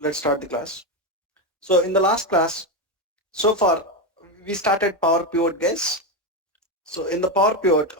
let's start the class. So in the last class, so far we started Power Pivot, guys. So in the Power Pivot,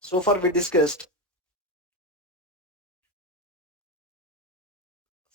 so far we discussed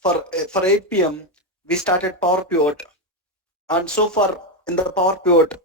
for 8 p.m. we started Power Pivot, and so far in the Power Pivot,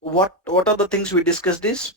what are the things we discussed is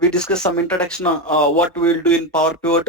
we discussed some introduction on what we will do in Power Pivot,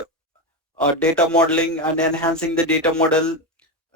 data modeling and enhancing the data model.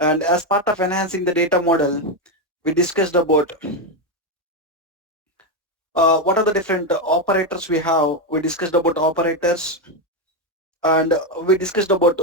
And as part of enhancing the data model, we discussed about what are the different operators we have. We discussed about operators, and we discussed about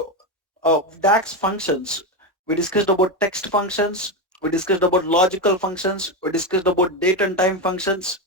DAX functions. We discussed about text functions. We discussed about logical functions. We discussed about date and time functions.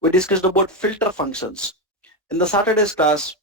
We discussed about filter functions. In the Saturday's class,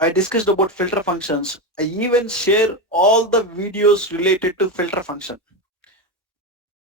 I discussed about filter functions. I even share all the videos related to filter function.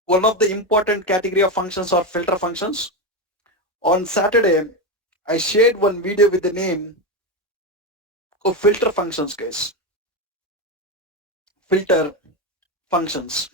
One of the important category of functions are filter functions. On Saturday, I shared one video with the name of filter functions, guys. Filter functions.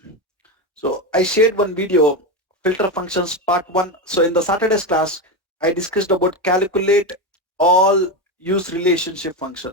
So I shared one video, filter functions part 1. So in the Saturday's class, I discussed about calculate all use relationship function.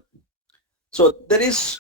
So there is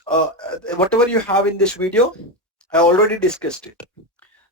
whatever you have in this video, I already discussed it.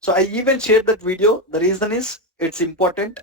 So I even shared that video. The reason is it's important,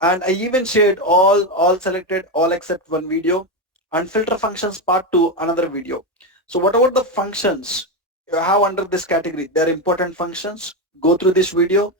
and I even shared all selected all except one video, and filter functions part 2 another video. So whatever the functions you have under this category, they are important functions. Go through this video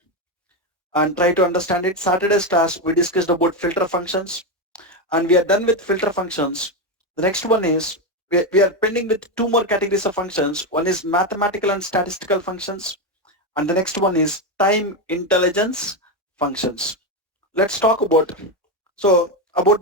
and try to understand it. Saturday's class we discussed about filter functions, and we are done with filter functions. The next one is we are pending with 2 more categories of functions. One is mathematical and statistical functions, and the next one is time intelligence functions. Let's talk about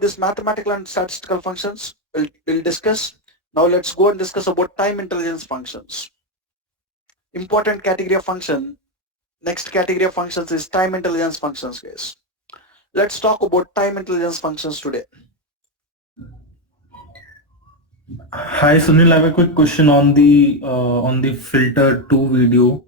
this mathematical and statistical functions. We'll discuss. Now let's go and discuss about time intelligence functions. Important category of function. Next category of functions is time intelligence functions, guys. Let's talk about time intelligence functions today. Hi Sunil, I have a quick question on the filter 2 video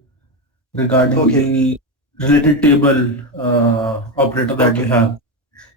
regarding Okay. the related table operator that you Okay. have.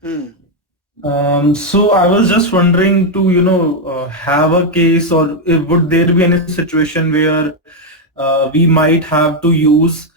Hmm. So I was just wondering to have a case, or would there be any situation where we might have to use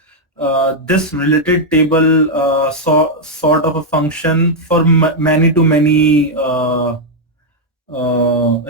this related table sort of a function for many to many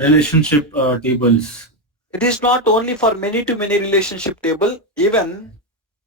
relationship tables. It is not only for many-to-many relationship table. Even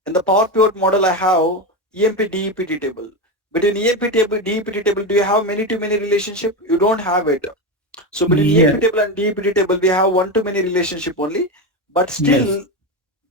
in the Power Pivot model, I have EMP DEPT table. Between EMP table, DEPT table, do you have many-to-many relationship? You don't have it. So between Yes, EMP table and DEPT table, we have one-to-many relationship only. But yes. still,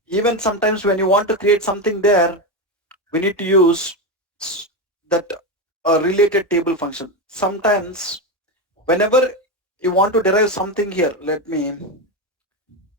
even sometimes when you want to create something there, we need to use that related table function. Sometimes, whenever you want to derive something here,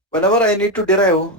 whenever I need to derive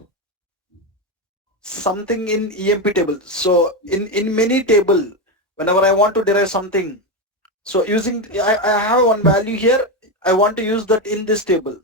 something in EMP table, so in many table, whenever I want to derive something, so I have one value here, I want to use that in this table.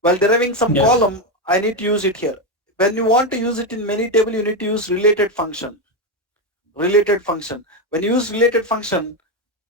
While deriving some Yes. column, I need to use it here. When you want to use it in many table, you need to use related function. Related function. When you use related function,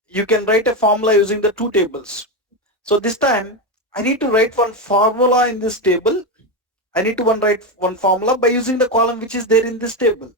you can write a formula using the 2 tables. So this time, I need to write one formula in this table. I need to write one formula by using the column which is there in this table.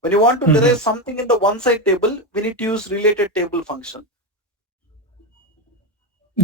When you want to derive something in the one side table, we need to use related table function.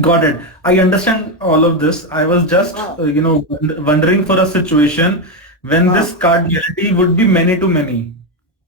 Got it. I understand all of this. I was just, Ah, wondering for a situation when this ah, cardinality would be many to many.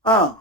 ah.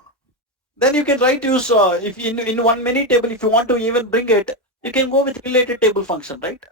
Then you can use if in one many table, if you want to even bring it, you can go with related table function, right?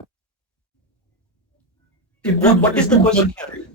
It would What it is the would question work, here?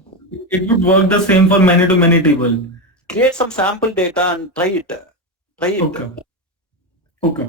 it would work the same for many to many table. Create some sample data and try it. Try it. Okay. Okay.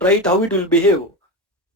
Try it how it will behave.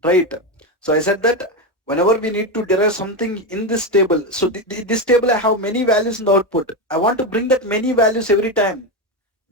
Try it. So I said that whenever we need to derive something in this table, so this table I have many values in the output. I want to bring that many values every time.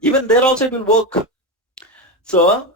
Even there also it will work. So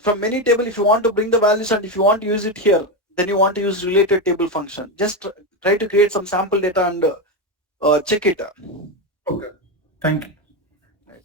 from many table, if you want to bring the values and if you want to use it here, then you want to use related table function. Just try to create some sample data and check it. Okay. Thank you. Right.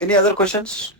Any other questions?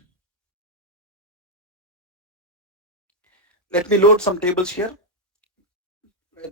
Let me load some tables here.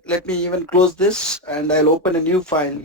Let me even close this and I'll open a new file.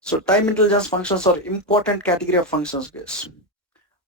So time intelligence functions are important category of functions, guys.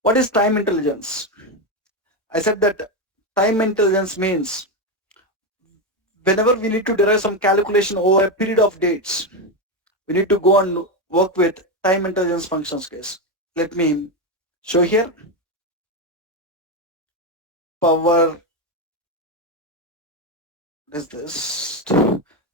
What is time intelligence? I said that time intelligence means whenever we need to derive some calculation over a period of dates, we need to go and work with time intelligence functions, guys. Let me show here. Power is this.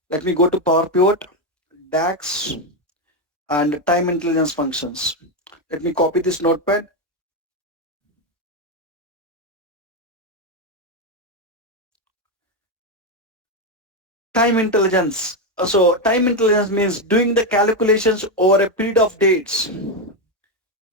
Let me go to Power Pivot, DAX, and time intelligence functions. Let me copy this notepad. Time intelligence. So time intelligence means doing the calculations over a period of dates.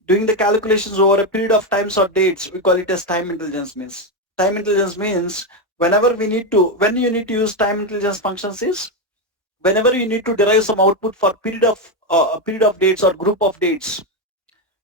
Doing the calculations over a period of times or dates, we call it as time intelligence means. Time intelligence means whenever we need to, when you need to use time intelligence functions is whenever you need to derive some output for a period of dates or group of dates,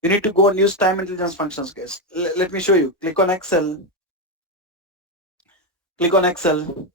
you need to go and use time intelligence functions, guys. Let me show you. Click on Excel. Click on Excel.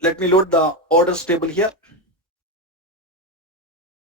Let me load the orders table here.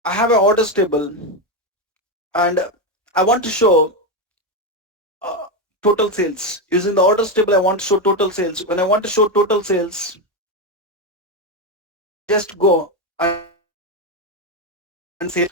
I have an orders table and I want to show total sales. Using the orders table, I want to show total sales. When I want to show total sales, just go and say,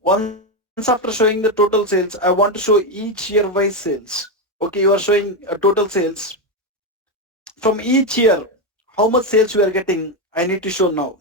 once after showing the total sales, I want to show each year wise sales. Okay, you are showing total sales. From each year, how much sales you are getting, I need to show now.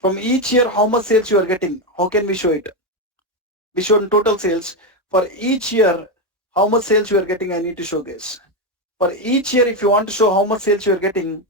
From each year, how much sales you are getting, how can we show it? We show total sales. For each year, how much sales you are getting, I need to show, guys. For each year, if you want to show how much sales you are getting,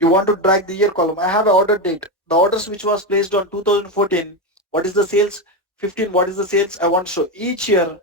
you want to drag the year column. I have an order date. The orders which was placed on 2014, what is the sales? 15, what is the sales? I want to show each year.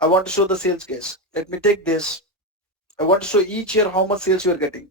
I want to show the sales, guys. Let me take this. I want to show each year how much sales you are getting.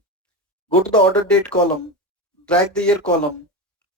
Go to the order date column, drag the year column,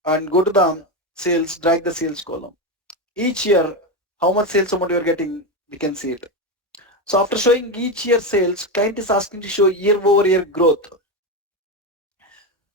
and go to the sales, drag the sales column. Each year, how much sales amount you are getting, we can see it. So after showing each year sales, client is asking to show year over year growth.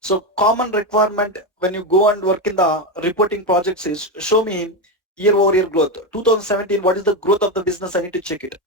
So common requirement when you go and work in the reporting projects is show me year over year growth. 2017, what is the growth of the business? I need to check it.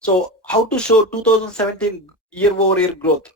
So how to show 2017 year over year growth?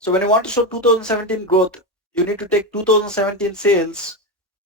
So when you want to show 2017 growth, you need to take 2017 sales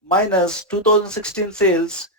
minus 2016 sales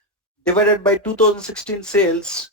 divided by 2016 sales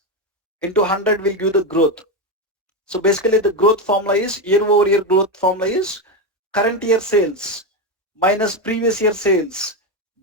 into 100 will give the growth. So basically the growth formula is year over year growth formula is current year sales minus previous year sales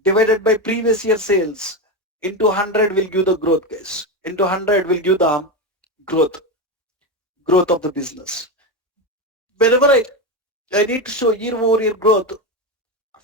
divided by previous year sales into 100 will give the growth, guys. Into 100 will give the growth of the business. Whenever I need to show year over year growth,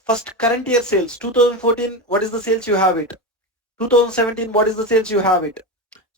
first current year sales, 2014, what is the sales you have it? 2017, what is the sales you have it?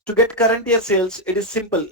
To get current year sales, it is simple.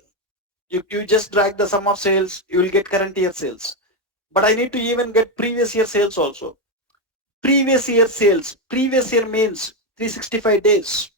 You just drag the sum of sales, you will get current year sales. But I need to even get previous year sales also. Previous year sales, previous year means 365 days.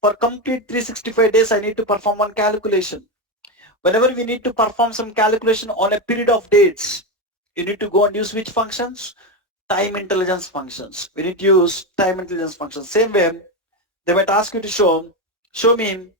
For complete 365 days, I need to perform one calculation. Whenever we need to perform some calculation on a period of dates, you need to go and use which functions? Time intelligence functions. We need to use time intelligence functions. Same way, they might ask you to show me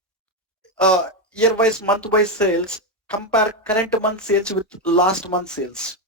year-wise, month-wise sales, compare current month sales with last month sales.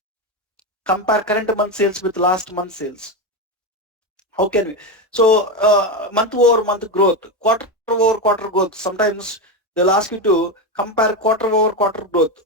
Compare current month sales with last month sales. How can we? So month over month growth, quarter over quarter growth. Sometimes they'll ask you to compare quarter over quarter growth.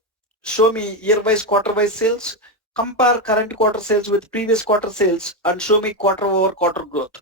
Show me year-wise, quarter-wise sales. Compare current quarter sales with previous quarter sales and show me quarter over quarter growth.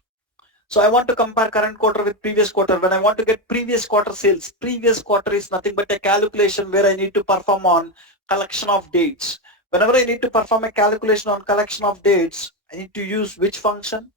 So I want to compare current quarter with previous quarter. When I want to get previous quarter sales, previous quarter is nothing but a calculation where I need to perform on collection of dates. Whenever I need to perform a calculation on collection of dates, I need to use which function?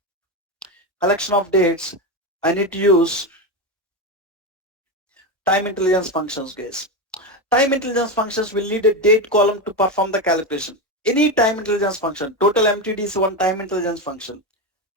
Collection of dates. I need to use time intelligence functions, guys. Time intelligence functions will need a date column to perform the calculation. Any time intelligence function, total MTD is one time intelligence function.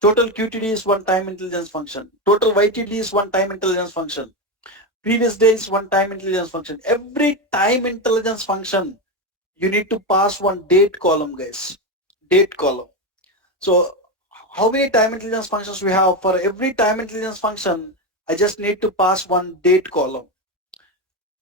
Total QTD is one time intelligence function. Total YTD is one time intelligence function. Previous day is one time intelligence function. Every time intelligence function, you need to pass one date column, guys. Date column. So how many time intelligence functions we have? For every time intelligence function, I just need to pass one date column.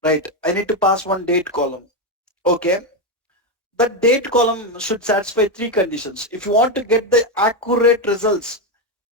Right? I need to pass one date column. Okay. The date column should satisfy three conditions. If you want to get the accurate results,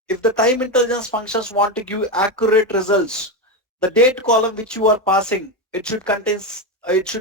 if the time intelligence functions want to give accurate results, the date column which you are passing, it should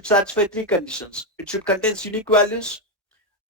satisfy three conditions. It should contain unique values,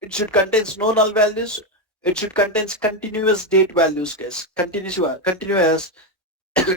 it should contain no null values, it should contain continuous date values, guys. Continuous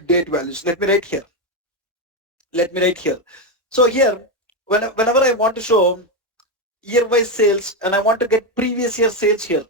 date values. Let me write here. Let me write here. So here, whenever I want to show year-wise sales and I want to get previous year sales here.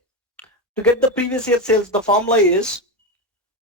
To get the previous year sales, the formula is,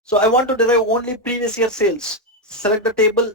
so I want to derive only previous year sales. Select the table,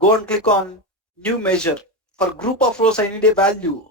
go and click on new measure. For group of rows, I need a value.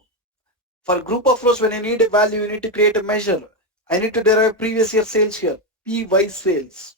For group of rows, when you need a value, you need to create a measure. I need to derive previous year sales here, PY sales.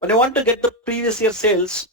When I want to get the previous year sales,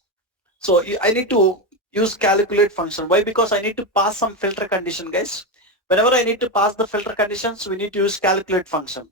so I need to use calculate function. Why? Because I need to pass some filter condition, guys. Whenever I need to pass the filter conditions, we need to use calculate function.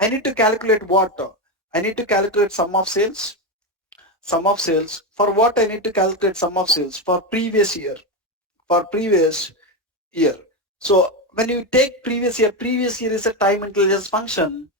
I need to calculate what? I need to calculate sum of sales. Sum of sales. For what I need to calculate sum of sales? For previous year. For previous year. So when you take previous year is a time intelligence function.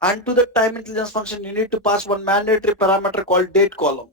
And to the time intelligence function, you need to pass one mandatory parameter called date column.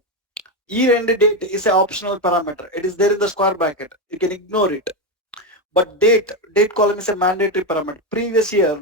Year end date is an optional parameter. It is there in the square bracket. You can ignore it. But date column is a mandatory parameter. Previous year,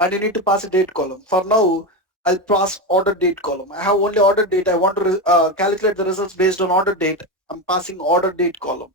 and you need to pass a date column. For now, I'll pass order date column. I have only order date. I want to calculate the results based on order date. I'm passing order date column.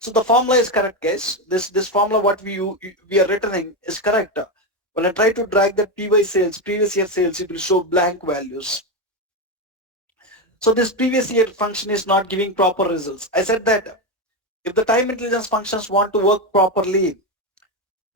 So the formula is correct, guys. This formula what we are returning is correct. When I try to drag that PY sales, previous year sales, it will show blank values. So this previous year function is not giving proper results. I said that if the time intelligence functions want to work properly,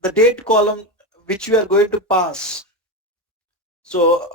the date column which we are going to pass, so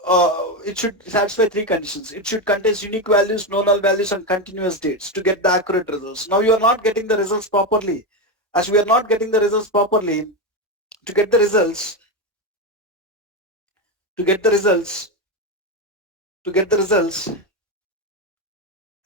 it should satisfy three conditions. It should contain unique values, no null values, and continuous dates to get the accurate results. Now you are not getting the results properly. As we are not getting the results properly, to get the results,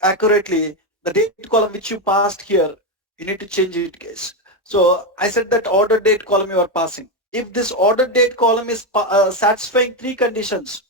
accurately, the date column which you passed here, you need to change it, guys. So I said that order date column you are passing. If this order date column is satisfying three conditions,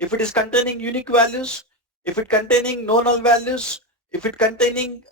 if it is containing unique values, if it containing no null values, if it containing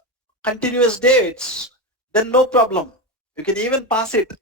continuous dates, then no problem. You can even pass it.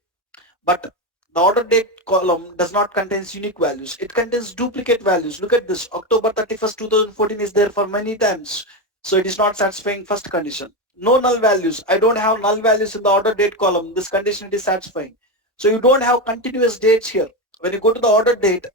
But the order date column does not contain unique values. It contains duplicate values. Look at this. October 31st, 2014 is there for many times. So it is not satisfying first condition. No null values. I don't have null values in the order date column. This condition is satisfying. So you don't have continuous dates here. When you go to the order date,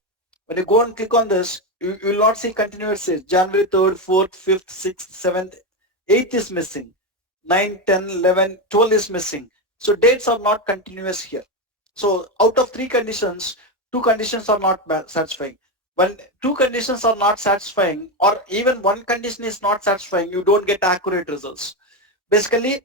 when you go and click on this, you will not see continuous dates. January 3rd, 4th, 5th, 6th, 7th, 8th is missing. 9, 10, 11, 12 is missing. So dates are not continuous here. So out of three conditions, two conditions are not satisfying. When two conditions are not satisfying, or even one condition is not satisfying, you don't get accurate results. Basically,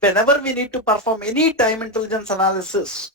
whenever we need to perform any time intelligence analysis,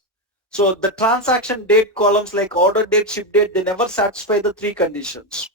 so the transaction date columns like order date, ship date, they never satisfy the three conditions.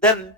Then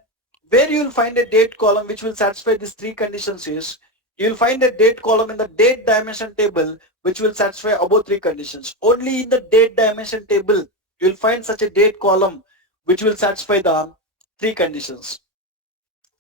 where you will find a date column which will satisfy these three conditions is, you will find a date column in the date dimension table which will satisfy above three conditions. Only in the date dimension table you will find such a date column which will satisfy the three conditions.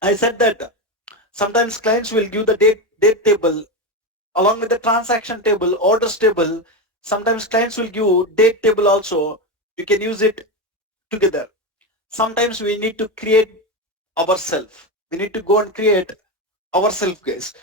I said that sometimes clients will give the date table along with the transaction table, orders table. Sometimes clients will give date table also. You can use it together. Sometimes we need to create ourselves. We need to go and create ourselves, guys.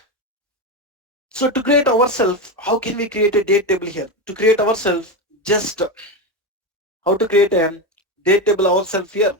So to create ourselves, how can we create a date table here? To create ourselves, just how to create a date table ourselves here.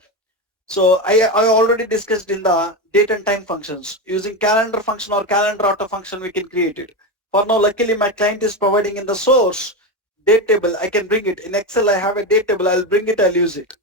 So I already discussed in the date and time functions. Using calendar function or calendar auto function, we can create it. For now, luckily my client is providing in the source date table. I can bring it. In Excel, I have a date table. I'll bring it, I'll use it.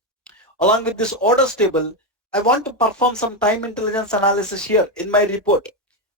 Along with this orders table, I want to perform some time intelligence analysis here in my report.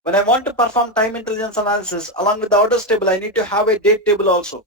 When I want to perform time intelligence analysis along with the orders table, I need to have a date table also.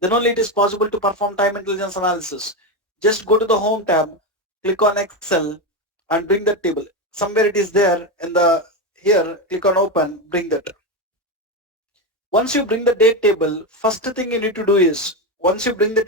Then only it is possible to perform time intelligence analysis. Just go to the home tab, click on Excel and bring that table. Somewhere it is there in the here, click on open, bring that. Once you bring the date table, first thing you need to do is, once you bring the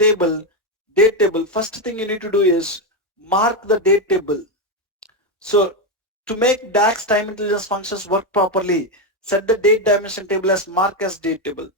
date table, first thing you need to do is mark the date table. So to make DAX time intelligence functions work properly, set the date dimension table as mark as date table.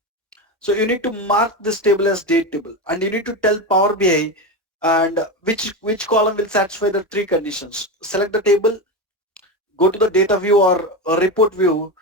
So you need to mark this table as date table, and you need to tell Power BI and which column will satisfy the three conditions. Select the table, go to the data view or report view,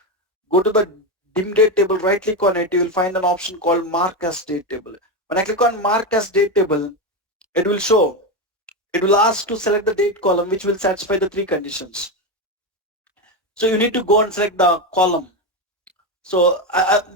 go to the dim date table, right click on it, you will find an option called mark as date table. When I click on mark as date table, it will show, it will ask to select the date column which will satisfy the three conditions. So you need to go and select the column. So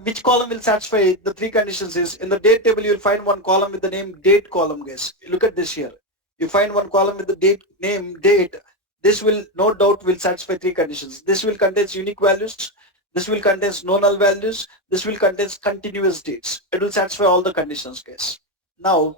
which column will satisfy the three conditions is, in the date table you will find one column with the name date column, guys. Look at this here. You find one column with the date name date. This will no doubt will satisfy three conditions. This will contains unique values. This will contains no null values. This will contains continuous dates. It will satisfy all the conditions, guys. Now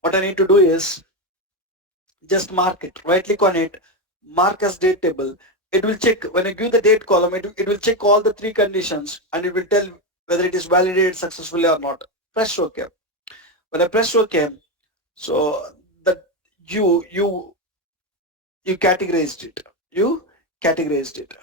what I need to do is just mark it. Right click on it, mark as date table. It will check, when I give the date column, it will check all the three conditions and it will tell whether it is validated successfully or not. Press OK. When I press OK, so that you categorized it. You categorized it.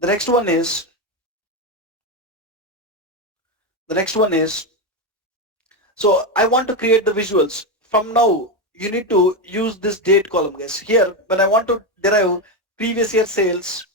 The next one is so I want to create the visuals. From now, you need to use this date column, guys. Here, when I want to derive previous year sales,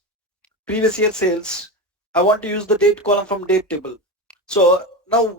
I want to use the date column from date table. So now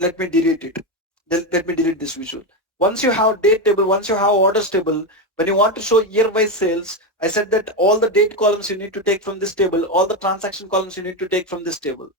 let me delete it. Let me delete this visual. Once you have date table, once you have orders table, when you want to show year-wise sales, I said that all the date columns you need to take from this table, all the transaction columns you need to take from this table.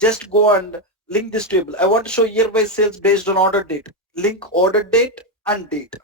Just go and link this table. I want to show year-wise sales based on order date. Link order date and date.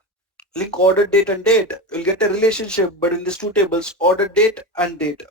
Link order date and date. You'll get a relationship, but in these two tables, order date and date.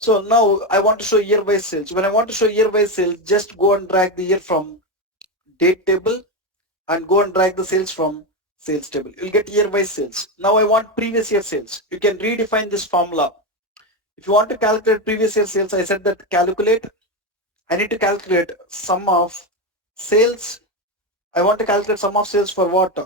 So now I want to show year-wise sales. When I want to show year-wise sales, just go and drag the year from date table and go and drag the sales from sales table. You'll get year-wise sales. Now I want previous year sales. You can redefine this formula. If you want to calculate previous year sales, I said that calculate. I need to calculate sum of sales. I want to calculate sum of sales for what?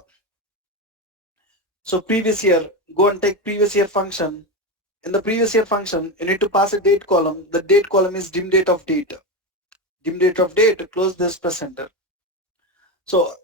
So previous year, go and take previous year function. In the previous year function, you need to pass a date column. The date column is dim date of date. Dim date of date, close this, press enter. So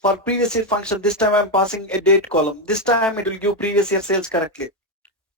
for previous year function, this time I'm passing a date column. This time it will give previous year sales correctly.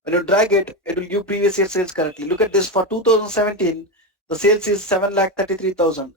When you drag it, it will give previous year sales correctly. Look at this, for 2017, the sales is 7,33,000.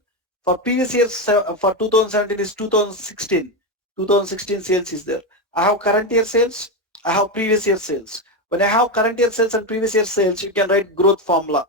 For previous year, for 2017 is 2016. 2016 sales is there. I have current year sales, I have previous year sales. When I have current year sales and previous year sales, you can write growth formula.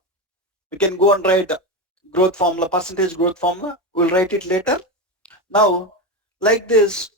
You can go and write growth formula, percentage growth formula. We'll write it later. Now, like this,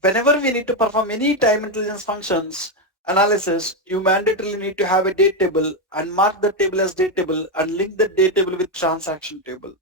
whenever we need to perform any time intelligence functions analysis, you mandatorily need to have a date table and mark the table as date table and link the date table with transaction table.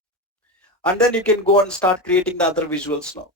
And then you can go and start creating the other visuals now.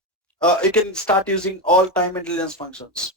You can start using all time intelligence functions.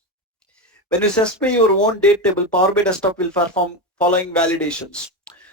When you specify your own date table, Power BI Desktop will perform following validations.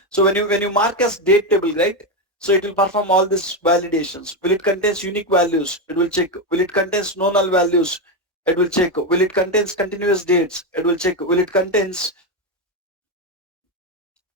So when you mark as date table, right? So it will perform all these validations. Will it contains unique values? It will check. Will it contains no null values? It will check. Will it contains continuous dates? It will check. Will it contains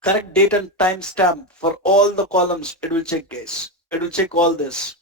correct date and time stamp for all the columns? It will check, guys. It will check all this.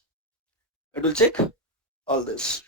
It will check all this.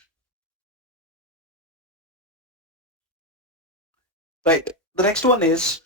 Right. The next one is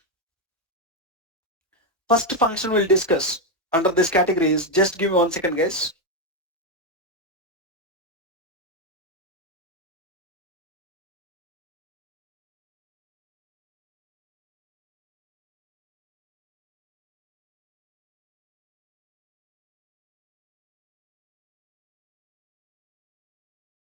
first function we'll discuss under this category is, just give me 1 second, guys.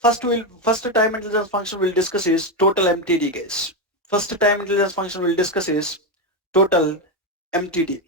First time intelligence function we'll discuss is total MTD, guys. First time intelligence function we'll discuss is total MTD.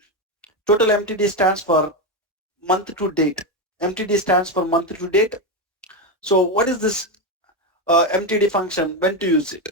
Total MTD stands for month to date. MTD stands for month to date. So what is this MTD function? When to use it?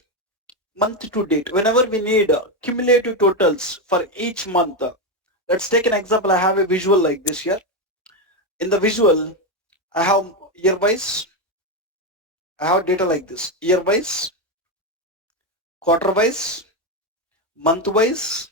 Month to date. Whenever we need cumulative totals for each month. Let's take an example. I have a visual like this here. In the visual, I have year wise. I have data like this: year wise, quarter wise, month wise,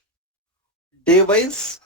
day wise,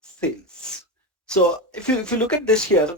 sales. So if you look at this here,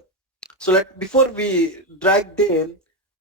so before we drag them,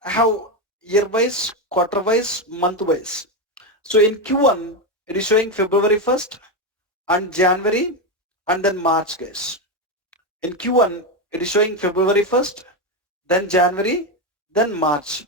I have year wise, quarter wise, month wise. So in Q1 it is showing February 1st and January and then March, guys. In Q1 it is showing February 1st, then January, then March,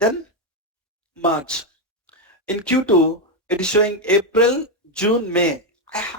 then March. In Q2 it is showing April, June, May.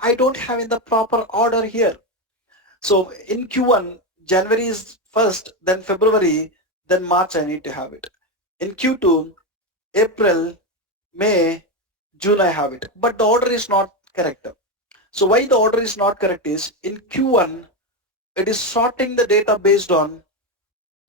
I don't have in the proper order here. So in Q1 January is first, then February, then March I need to have it. In Q2 April, May, June I have it, but the order is not correct. So why the order is not correct is, in Q1 it is sorting the data based on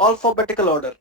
alphabetical order.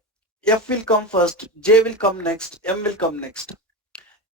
F will come first, J will come next, M will come next.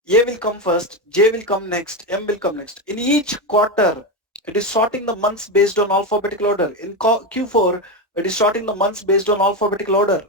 A will come first, J will come next, M will come next. In each quarter, it is sorting the months based on alphabetical order. In Q4, it is sorting the months based on alphabetical order.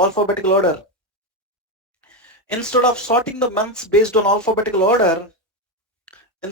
Alphabetical order. Instead of sorting the months based on alphabetical order, I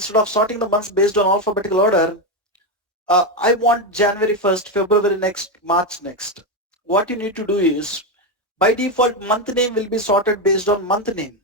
want January 1st, February next, March next. What you need to do is, by default, month name will be sorted based on month name.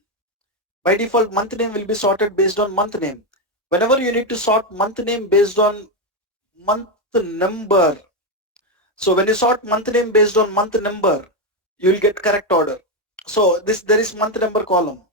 By default, month name will be sorted based on month name. Whenever you need to sort month name based on month number, so when you sort month name based on month number, you will get correct order. So there is month number column.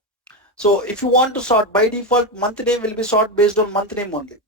So if you want to sort, by default, month name will be sorted based on month name only.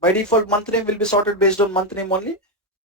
By default, month name will be sorted based on month name only.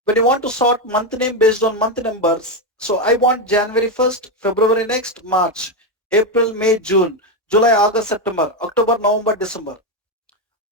When you want to sort month name based on month numbers, so I want January 1st, February next, March, April, May, June, July, August, September, October, November, December.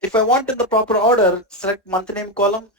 If I want in the proper order, select month name column,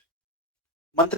and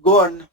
go and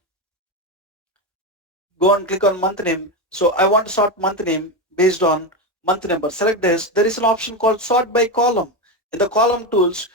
click on month name. So I want to sort month name based on month number. Select this. There is an option called sort by column. In the column tools,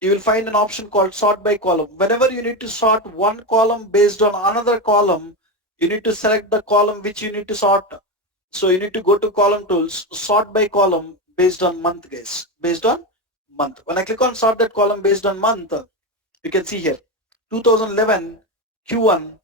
you will find an option called sort by column. Whenever you need to sort one column based on another column, you need to select the column which you need to sort. So you need to go to column tools, sort by column based on month, guys, based on month. When I click on sort that column based on month, you can see here 2011 Q1.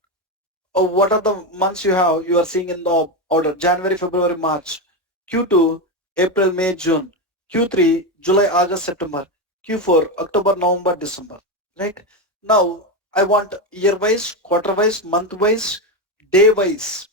What are the months you have? You are seeing in the order: January, February, March. Q2 April, May, June. Q3 July, August, September. Q4 October, November, December. Right? Now I want year wise, quarter wise, month wise, day wise.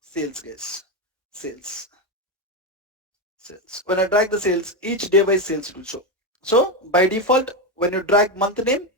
Sales, guys. Sales. When I drag the sales, each day wise sales will show. So by default, when you drag month name,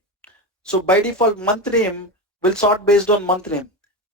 so by default month name will sort based on month name.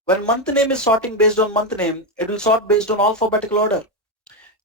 When month name is sorting based on month name, it will sort based on alphabetical order.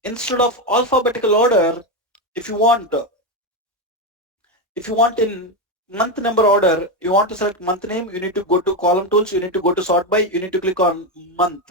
Instead of alphabetical order, if you want in month number order, you want to select month name, you need to go to column tools, you need to go to sort by, you need to click on month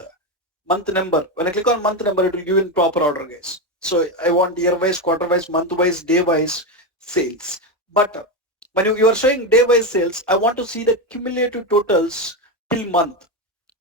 number. When I click on month number, it will give in proper order, guys. So I want year wise, quarter wise, month wise, day wise sales. But when you are showing day wise sales, I want to see the cumulative totals till month.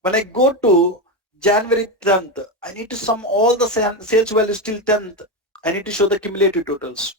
When I go to January 10th, I need to sum all the sales values till 10th. I need to show the cumulative totals.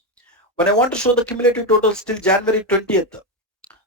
When I want to show the cumulative totals till January 20th,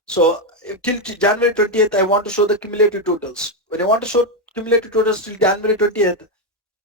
so till January 20th, I want to show the cumulative totals. When I want to show cumulative totals till January 20th,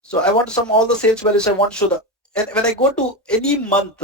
so I want to sum all the sales values. I want to show and when I go to any month,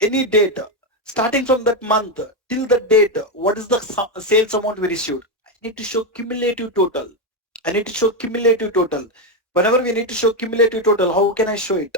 any date, starting from that month till the date, what is the sales amount we received? I need to show cumulative total. Whenever we need to show cumulative total, how can I show it?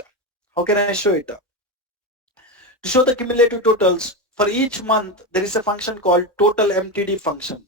To show the cumulative totals for each month, there is a function called total MTD function.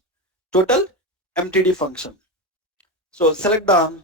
So select the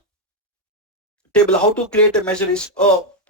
table. How to create a measure is,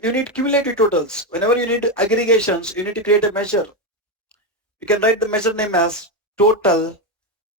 you need cumulative totals. Whenever you need aggregations, you need to create a measure. You can write the measure name as total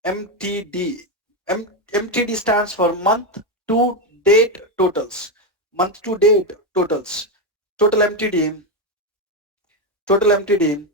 MTD. MTD stands for month to date totals. Month to date totals. Total MTD. Total MTD.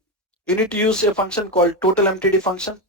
You need to use a function called total MTD function.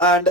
And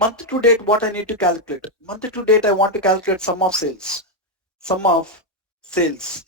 month to date, what I need to calculate? Month to date, I want to calculate sum of sales. Sum of sales.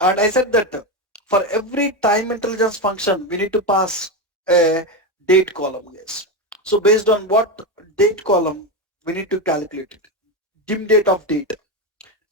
And I said that for every time intelligence function, we need to pass a date column, guys. So based on what date column, we need to calculate it. Dim date of date.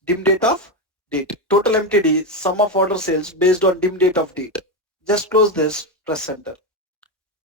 Dim date of date. Total MTD, sum of order sales based on dim date of date. Just close this, press enter.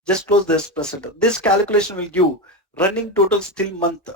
Just close this, press enter. This calculation will give running totals till month.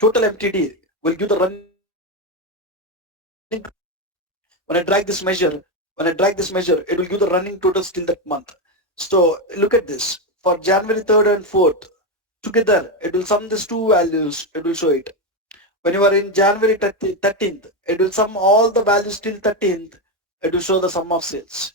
Total MTD will give the running. When I drag this measure, it will give the running totals till that month. So look at this. For January 3rd and 4th, together, it will sum these two values, it will show it. When you are in January 13th, it will sum all the values till 13th, it will show the sum of sales.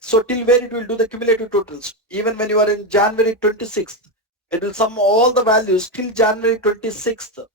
So till where it will do the cumulative totals. Even when you are in January 26th, it will sum all the values till January 26th.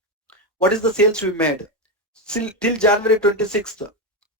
What is the sales we made? Till January 26th.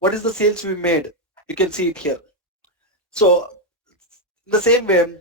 What is the sales we made? You can see it here. So in the same way,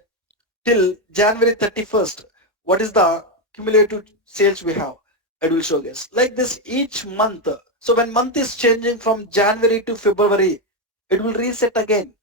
till January 31st, what is the cumulative sales we have? It will show this. Like this each month. So when month is changing from January to February, it will reset again.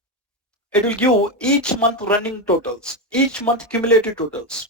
It will give each month running totals, each month cumulative totals.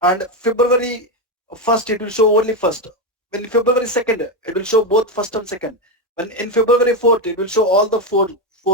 And February 1st, it will show only first. When February 2nd, it will show both first and second. When in February 4th, it will show all the four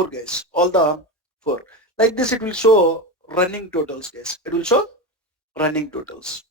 guys, all the four. Like this, it will show running totals, guys. It will show running totals.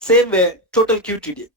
Same way, total QTD.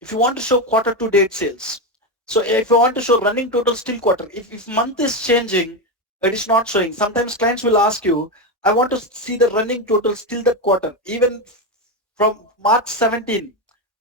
If you want to show quarter to date sales, so if you want to show running totals till quarter, if month is changing, it is not showing. Sometimes clients will ask you, I want to see the running totals till that quarter. Even from March 17,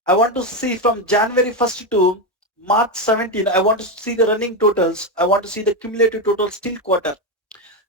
I want to see from January 1st to March 17, I want to see the running totals. I want to see the cumulative totals till quarter.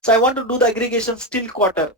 So I want to do the aggregation still quarter.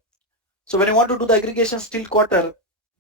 So when I want to do the aggregation still quarter,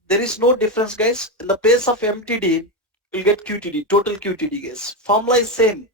there is no difference, guys. In the place of MTD, you'll get QTD, total QTD, guys. Formula is same.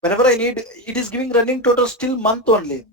Whenever I need, it is giving running total still month only.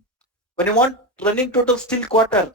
When you want running total still quarter,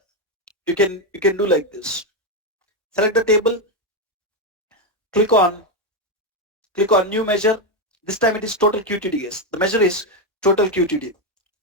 you can do like this. Select the table, click on new measure. This time it is total QTD, guys. The measure is total QTD.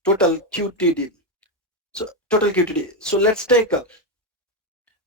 Total QTD. So total QTD. So let's take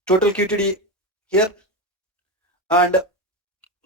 total QTD here and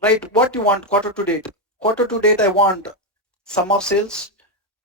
write what you want quarter to date. Quarter to date, I want sum of sales,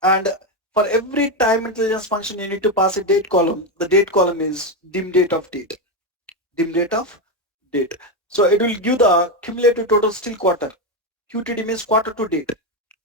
and for every time intelligence function you need to pass a date column. The date column is dim date of date. Dim date of date. So it will give the cumulative total still quarter. QTD means quarter to date.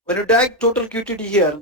When you drag total QTD here,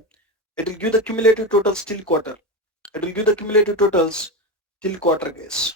it will give the cumulative total still quarter. It will give the cumulative totals till quarter, guys.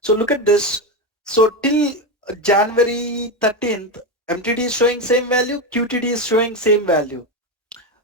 So look at this. So till January 13th, MTD is showing same value, QTD is showing same value.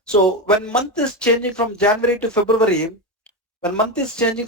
So when month is changing from January to February,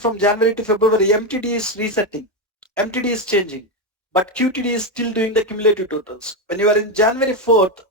MTD is resetting. MTD is changing, but QTD is still doing the cumulative totals. When you are in January 4th,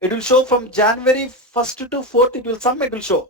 it will show from January 1st to 4th, it will show.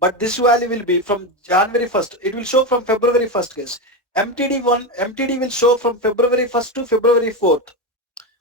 But this value will be from January 1st. It will show from February 1st, guys. MTD will show from February 1st to February 4th.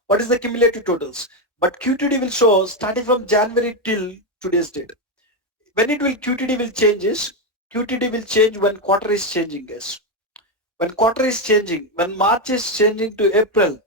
What is the cumulative totals? But QTD will show starting from January till today's date. When QTD will change is, QTD will change when quarter is changing, guys. When quarter is changing, when March is changing to April,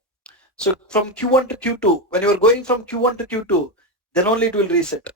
so from Q1 to Q2, when you are going from Q1 to Q2, then only it will reset.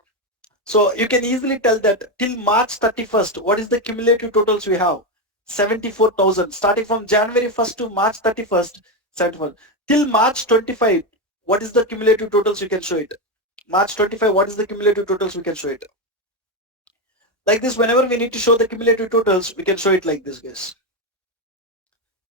So you can easily tell that till March 31st, what is the cumulative totals we have? 74,000. Starting from January 1st to March 31st, 74. Till March 25, what is the cumulative totals you can show it? March 25, what is the cumulative totals we can show it? Like this, whenever we need to show the cumulative totals, we can show it like this, guys.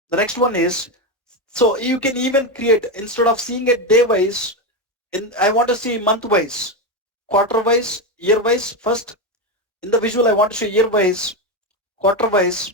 The next one is So you can even create, instead of seeing it day wise, I want to see month wise, quarter wise, year wise. First in the visual I want to show year wise, quarter wise,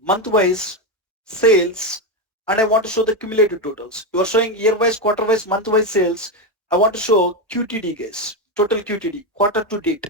month wise, sales, and I want to show the cumulative totals. You are showing year wise, quarter wise, month wise sales. I want to show QTD guys, total QTD, quarter to date.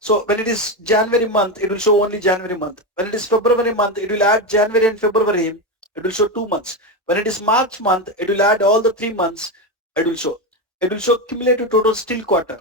So when it is January month, it will show only January month. When it is February month, it will add January and February. It will show 2 months. When it is March month, it will add all the 3 months. It will show. It will show cumulative total still quarter.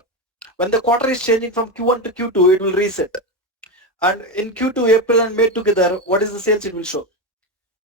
When the quarter is changing from Q1 to Q2, it will reset. And in Q2, April and May together, what is the sales it will show?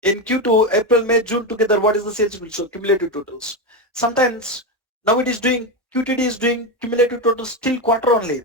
In Q2, April, May, June together, what is the sales it will show? Cumulative totals. Sometimes now it is doing, QTD is doing cumulative totals still quarter only.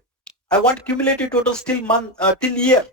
I want cumulative totals till month, till year.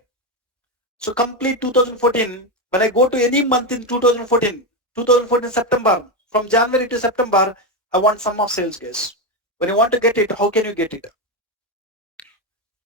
So complete 2014. When I go to any month in 2014, 2014 September, from January to September, I want sum of sales guys. When you want to get it, how can you get it?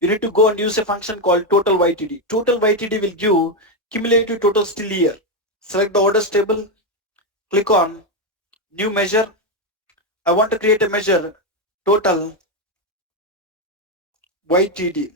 You need to go and use a function called total YTD. Total YTD will give cumulative totals till year. Select the orders table, click on new measure. I want to create a measure total YTD.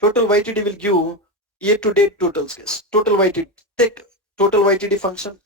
Total YTD will give year to date totals guys. Total YTD. Take total YTD function.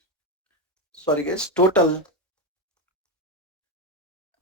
Sorry guys, total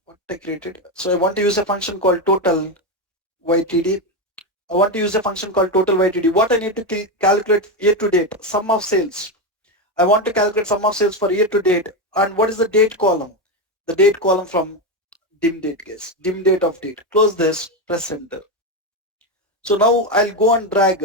what I created. So I want to use a function called total YTD. I want to use a function called total YTD. What I need to calculate year to date, sum of sales. I want to calculate sum of sales for year to date. And what is the date column? The date column from dim date guys. Dim date of date. Close this, press enter. So now I'll go and drag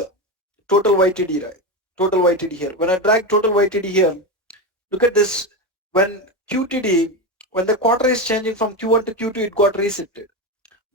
total YTD, right? Total YTD here. When I drag total YTD here, look at this. When QTD, when the quarter is changing from Q1 to Q2, it got resetted.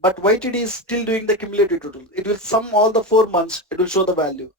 But YTD is still doing the cumulative total. It will sum all the 4 months, it will show the value.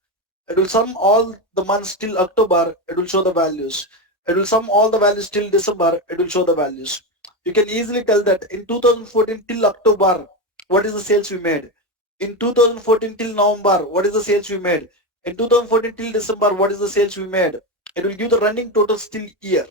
It will sum all the months till October, it will show the values. It will sum all the values till December, it will show the values. You can easily tell that in 2014 till October, what is the sales we made? In 2014 till November, what is the sales we made? In 2014 till December, what is the sales we made? It will give the running totals till year.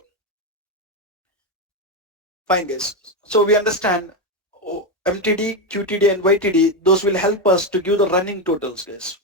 Fine guys. So we understand MTD, QTD and YTD, those will help us to give the running totals guys.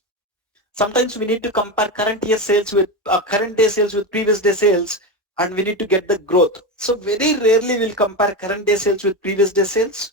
Sometimes we need to compare current year sales with current day sales with previous day sales, and we need to get the growth. So very rarely we'll compare current day sales with previous day sales.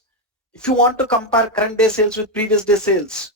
If you want to compare current day sales with previous day sales,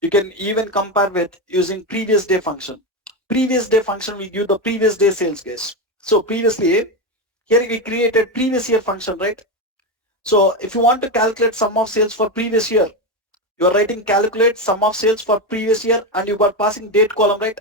you can even compare with using previous day function. Previous day function will give the previous day sales guys. So previously, here we created previous year function, right? So if you want to calculate sum of sales for previous year, you are writing calculate sum of sales for previous year and you are passing date column, right?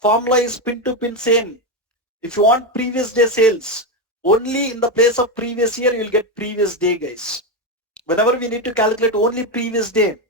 Formula is pin to pin same. If you want previous day sales, only in the place of previous year, you will get previous day guys. Whenever we need to calculate only previous day.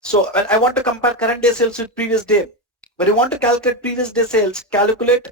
So I want to compare current day sales with previous day. When you want to calculate previous day sales, calculate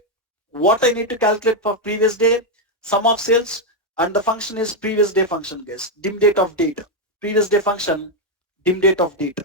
what I need to calculate for previous day, sum of sales, and the function is previous day function guys, dim date of date. Previous day function, dim date of date.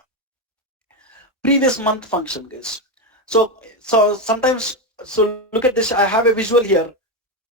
Previous month function guys. So sometimes, so look at this, I have a visual here.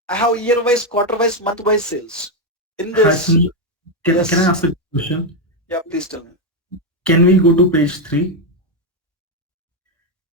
I have year wise, quarter wise, month wise sales. In Hi, this, Sunil. Can I yes, ask a question? yeah, please tell me. Can we go to page 3?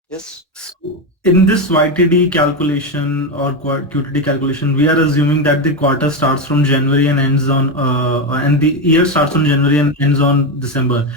Yes, So in this YTD calculation or QTD calculation, we are assuming that the quarter starts from January and ends on, and the year starts on January and ends on December.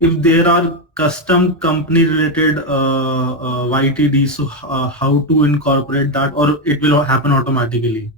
If there are custom company related YTD, so how to incorporate that, or it will happen automatically?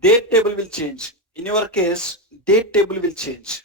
date table will change. In your case, date table will change.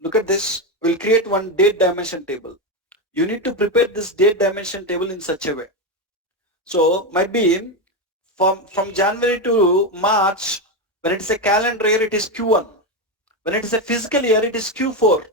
Look at this, we'll create one date dimension table. You need to prepare this date dimension table in such a way. So might be from January to March, when it is a calendar year, it is Q1. When it is a physical year, it is Q4.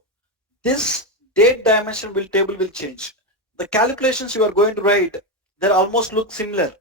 This date dimension table will change. The calculations you are going to write, they almost look similar.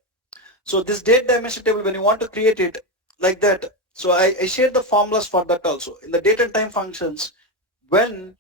So this date dimension table, when you want to create it like that, so I shared the formulas for that also. In the date and time functions, when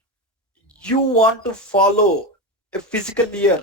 you want to follow a physical year,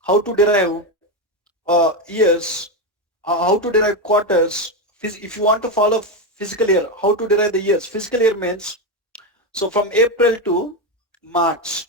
how to derive years, how to derive quarters if you want to follow fiscal year, how to derive the years? Fiscal year means, so from April to March.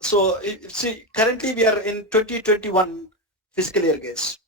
So see, currently we are in 2021 fiscal year, guys.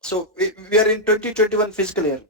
So we are in 2021 fiscal year.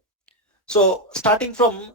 So starting from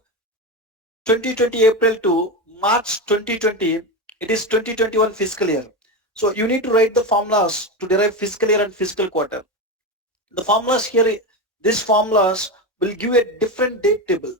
2020 April to March 2020, it is 2021 fiscal year. So you need to write the formulas to derive fiscal year and fiscal quarter. The formulas here, these formulas will give a different date table.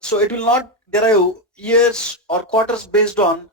So it will not derive years or quarters based on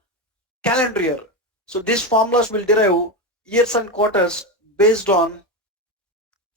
calendar year. So these formulas will derive years and quarters based on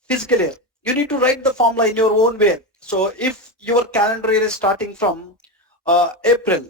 fiscal year. You need to write the formula in your own way. So if your calendar year is starting from April,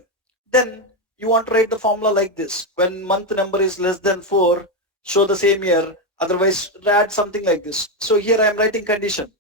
then you want to write the formula like this. When month number is less than 4, show the same year. Otherwise, add something like this. So here I am writing condition.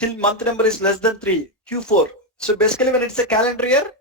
Till month number is less than 3, Q4. So basically when it's a calendar year,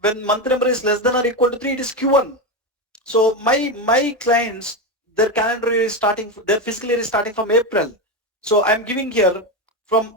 when month number is less than or equal to 3, it is Q1. So my clients, their calendar year is starting, their fiscal year is starting from April. So I'm giving here from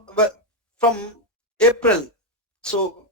April. So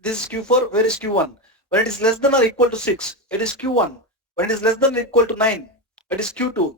this is Q4. Where is Q1? When it is less than or equal to 6, it is Q1. When it is less than or equal to 9, it is Q2.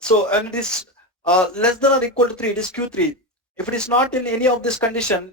So when it is less than or equal to 3, it is Q3. If it is not in any of this condition,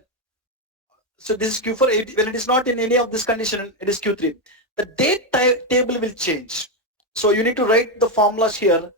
so this is Q4. When it is not in any of this condition, it is Q3. The date table will change. So you need to write the formulas here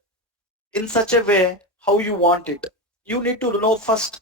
in such a way how you want it. You need to know first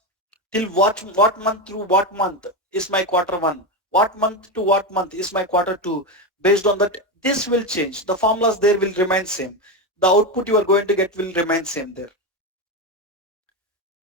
till what month through what month is my quarter 1, what month to what month is my quarter 2. Based on that, this will change. The formulas there will remain same. The output you are going to get will remain same there.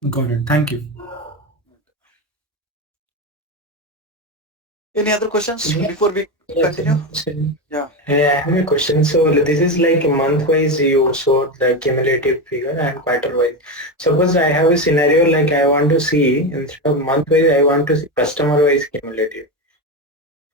Got it. Thank you. Any other questions Yeah. before we Yes, continue? sir. Yeah. I have a question. So this is like month-wise you showed the cumulative figure and quarter-wise. Suppose I have a scenario like I want to see instead of month-wise, I want to see customer-wise cumulative.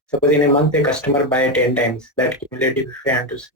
Suppose in a month a customer buy 10 times, that cumulative if I want to see.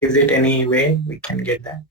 Is it any way we can get that?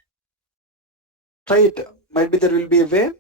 Try it. Might be there will be a way.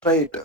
Try it.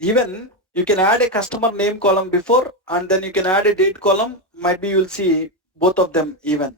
Even you can add a customer name column before, and then you can add a date column. Might be you will see both of them even.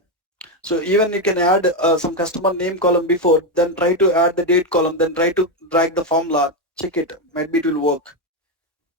So even you can add some customer name column before, then try to add the date column, then try to drag the formula. Check it. Might be it will work.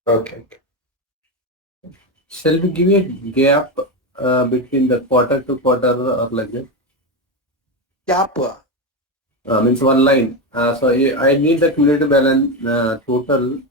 Okay. Shall we give a gap between the quarter to quarter or like that? Gap. Means one line. So I need the cumulative balance total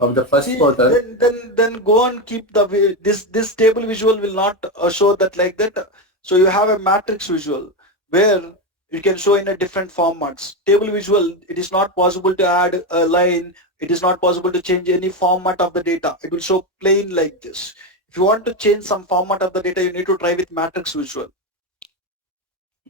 of the first See, quarter. then go and keep the this table visual will not show that like that. So you have a matrix visual where you can show in a different formats. Table visual, it is not possible to add a line. It is not possible to change any format of the data. It will show plain like this. If you want to change some format of the data, you need to try with matrix visual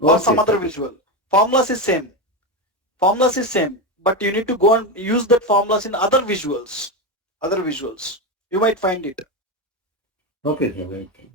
or some Okay, other sir. visual. Formulas is same. Formulas is same, but you need to go and use that formulas in other visuals. Other visuals. You might find it. Okay, sir. Okay.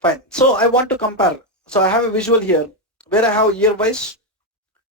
Fine. So I want to compare. So I have a visual here where I have year wise,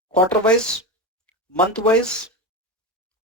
quarter wise, month wise,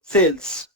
sales.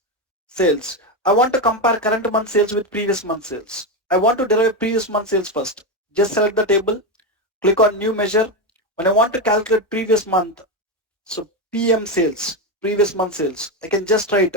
Sales. I want to compare current month sales with previous month sales. I want to derive previous month sales first. Just select the table, click on new measure. When I want to calculate previous month, so PM sales, previous month sales, I can just write.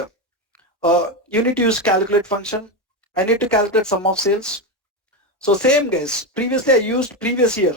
You need to use calculate function. I need to calculate sum of sales. So same guys, previously I used previous year.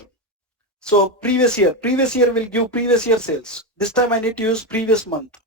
So previous year will give previous year sales. This time I need to use previous month,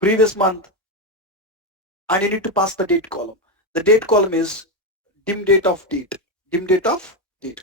and you need to pass the date column. The date column is dim date of date,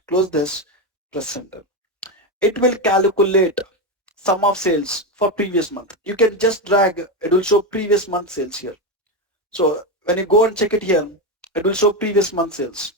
close this, press enter. It will calculate sum of sales for previous month. You can just drag, it will show previous month sales here. So when you go and check it here, it will show previous month sales.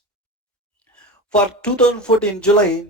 For 2014 July,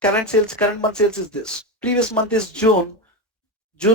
current month sales is this. Previous month is June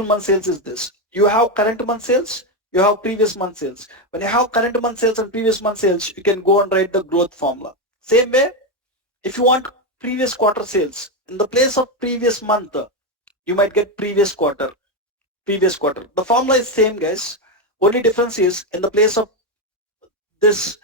month sales is this. You have current month sales, you have previous month sales. When you have current month sales and previous month sales, you can go and write the growth formula. Same way, if you want previous quarter sales. In the place of previous month, you might get previous quarter. The formula is same, guys. Only difference is in the place of this,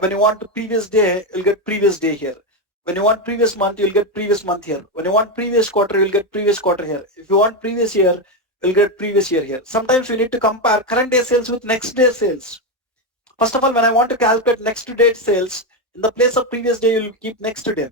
when you want previous day, you'll get previous day here. When you want previous month, you'll get previous month here. When you want previous quarter, you'll get previous quarter here. If you want previous year, you'll get previous year here. Sometimes we need to compare current day sales with next day sales. First of all, when I want to calculate next date sales, in the place of previous day, you'll keep next day.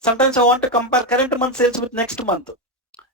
Sometimes I want to compare current month sales with next month.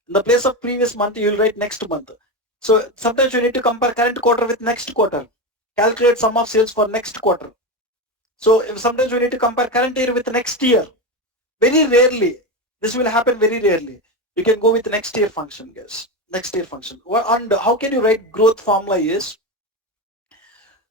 In the place of previous month, you'll write next month. So sometimes you need to compare current quarter with next quarter. Calculate sum of sales for next quarter. So if sometimes we need to compare current year with next year. Very rarely. This will happen very rarely. You can go with next year function, guys. Next year function. And how can you write growth formula is?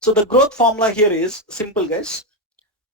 So the growth formula here is simple, guys.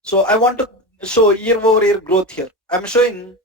So I want to show year over year growth here. I'm showing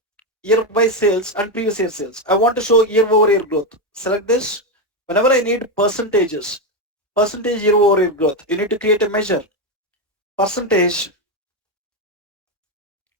year by sales and previous year sales. I want to show year over year growth. Select this. Whenever I need percentages, percentage year over year growth, you need to create a measure. Percentage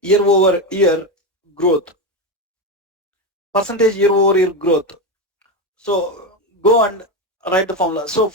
year over year growth. Percentage year over year growth. So go and write the formula. So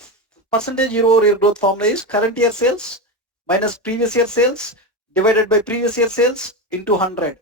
percentage year over year growth formula is current year sales minus previous year sales divided by previous year sales into 100.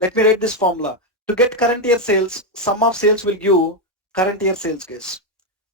Let me write this formula. To get current year sales, sum of sales will give current year sales, guys.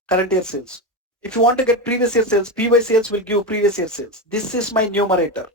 Current year sales. If you want to get previous year sales, PY sales will give previous year sales. This is my numerator.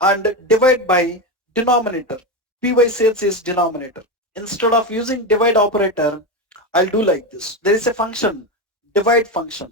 And divide by denominator. PY sales is denominator. Instead of using divide operator, I'll do like this. There is a function, divide function.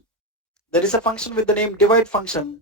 There is a function with the name divide function.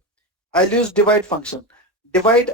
I'll use divide function. Divide,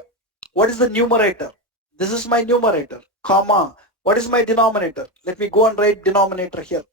what is the numerator? This is my numerator, comma. What is my denominator? Let me go and write denominator here.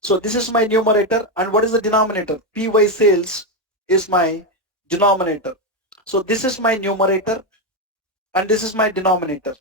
So this is my numerator, and what is the denominator? PY sales is my denominator. So this is my numerator, and this is my denominator.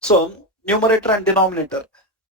So numerator and denominator.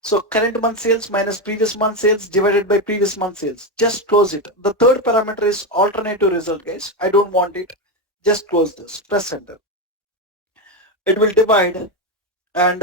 So current month sales minus previous month sales divided by previous month sales. Just close it. The third parameter is alternative result, guys. I don't want it. Just close this. Press enter. It will divide and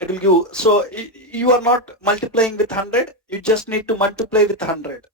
it will give. So you are not multiplying with 100. You just need to multiply with 100.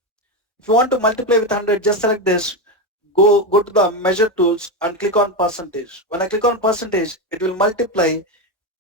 If you want to multiply with 100, just select this. Go to the measure tools and click on percentage. When I click on percentage, it will multiply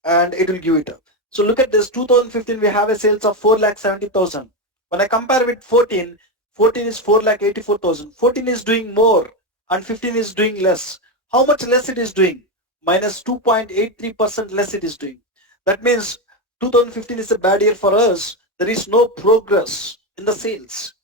and it will give it up. So look at this. 2015 we have a sales of 4,70,000. When I compare with 14, 14 is 4,84,000. 14 is doing more and 15 is doing less. How much less it is doing? Minus 2.83% less it is doing. That means 2015 is a bad year for us. There is no progress in the sales.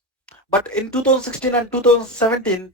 But in 2016 and 2017,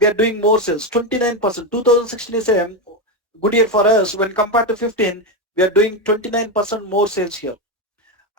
we are doing more sales, 29%. 2016 is a good year for us. When compared to 15, we are doing 29% more sales here.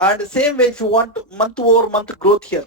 And the same way, if you want month over month growth here.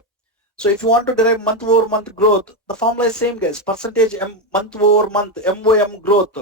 So if you want to derive month over month growth, the formula is same, guys. Percentage month over month, MOM growth.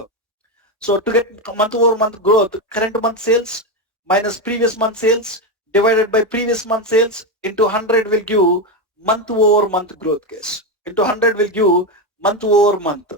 So to get month over month growth, current month sales minus previous month sales divided by previous month sales into 100 will give month over month growth, guys. Into 100 will give month over month,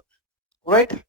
right?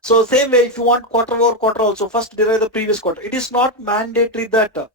So same way, if you want quarter over quarter also, first derive the previous quarter. It is not mandatory that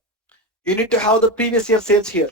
you need to have the previous year sales here.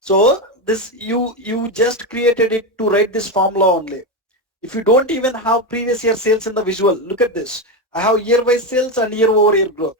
So this you just created it to write this formula only. If you don't even have previous year sales in the visual, look at this. I have year-wise sales and year over year growth.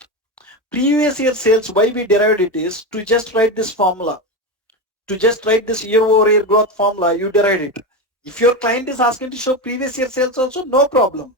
Previous year sales, why we derived it is to just write this formula. To just write this year over year growth formula, you derived it. If your client is asking to show previous year sales also, no problem.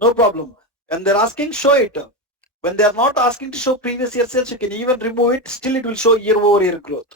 No problem. And they're asking, show it. When they are not asking to show previous year sales, you can even remove it. Still it will show year over year growth.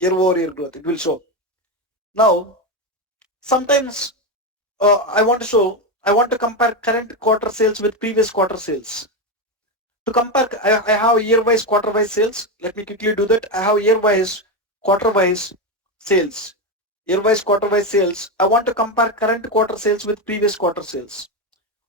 Year over year growth, it will show. Now, sometimes I want to compare current quarter sales with previous quarter sales. To compare, I have year-wise, quarter-wise sales. Let me quickly do that. I have year-wise, quarter-wise sales. Year-wise, quarter-wise sales. I want to compare current quarter sales with previous quarter sales.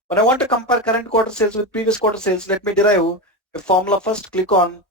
When I want to compare current quarter sales with previous quarter sales, let me derive a formula first. Click on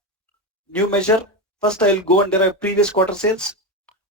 new measure. First, I will go and derive previous quarter sales.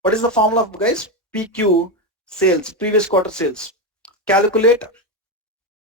What is the formula, guys? PQ sales, previous quarter sales. Calculate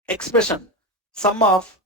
expression, sum of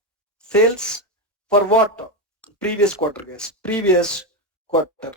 sales for what? Previous quarter, guys. Previous quarter.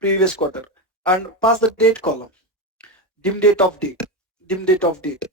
Previous quarter. And pass the date column. Dim date of date. Dim date of date.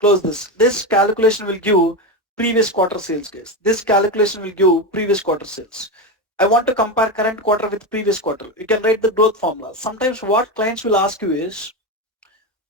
Close this. This calculation will give previous quarter sales, guys. This calculation will give previous quarter sales. I want to compare current quarter with previous quarter. You can write the growth formula. Sometimes what clients will ask you is,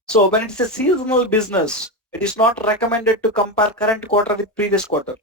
so when it's a seasonal business, it is not recommended to compare current quarter with previous quarter.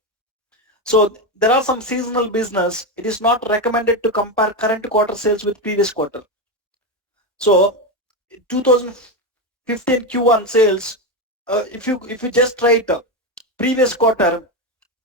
So there are some seasonal business, it is not recommended to compare current quarter sales with previous quarter. So 2015 Q1 sales, if you just write previous quarter,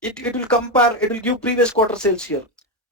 it will compare, it will give previous quarter sales here.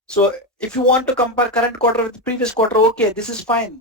So if you want to compare current quarter with previous quarter, okay, this is fine.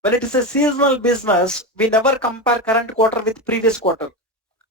When it is a seasonal business, we never compare current quarter with previous quarter.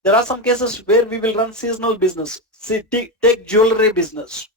There are some cases where we will run seasonal business. See, take jewelry business.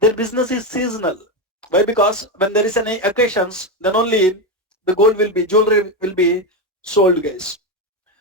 Their business is seasonal. Why? Because when there is any occasions, then only the gold will be, jewelry will be sold, guys.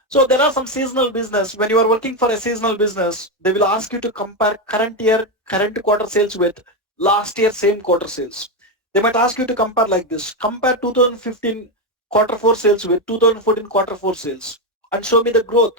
So there are some seasonal business. When you are working for a seasonal business, they will ask you to compare current year, current quarter sales with last year same quarter sales. They might ask you to compare like this. Compare 2015 quarter 4 sales with 2014 quarter 4 sales and show me the growth.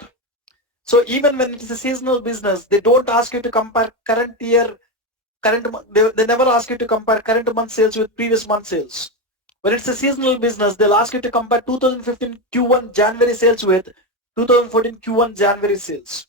So even when it is a seasonal business, they don't ask you to compare current year, current month. They never ask you to compare current month sales with previous month sales. When it's a seasonal business, they'll ask you to compare 2015 Q1 January sales with 2014 Q1 January sales.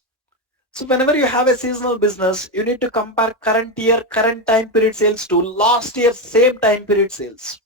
So whenever you have a seasonal business, you need to compare current year, current time period sales to last year same time period sales.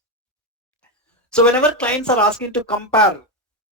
So whenever clients are asking to compare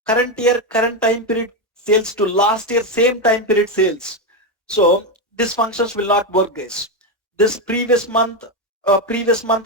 current year, current time period sales to last year same time period sales, so these functions will not work, guys. This previous month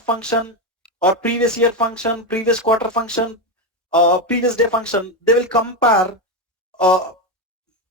function or previous year function, previous quarter function, previous day function, they will compare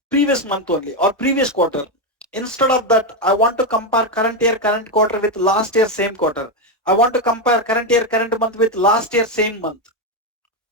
previous month only or previous quarter. Instead of that, I want to compare current year, current quarter with last year same quarter. I want to compare current year, current month with last year same month.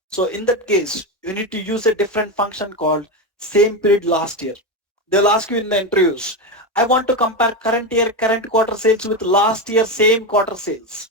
So in that case, you need to use a different function called same period last year. They'll ask you in the interviews, I want to compare current year, current quarter sales with last year same quarter sales.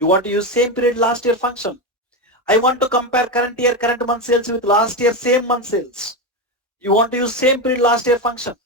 You want to use same period last year function. I want to compare current year, current month sales with last year same month sales. You want to use same period last year function.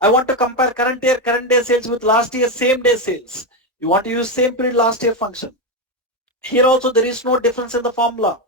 I want to compare current year, current day sales with last year same day sales. You want to use same period last year function. Here also there is no difference in the formula.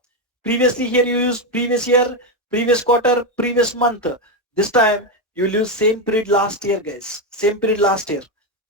Previously here you use previous year, previous quarter, previous month. This time you will use same period last year, guys. Same period last year.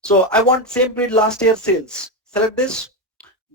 So I want same period last year sales. Select this.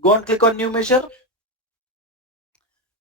Go and click on new measure.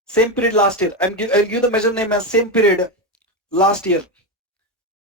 Same period last year. And I'll give the measure name as same period last year.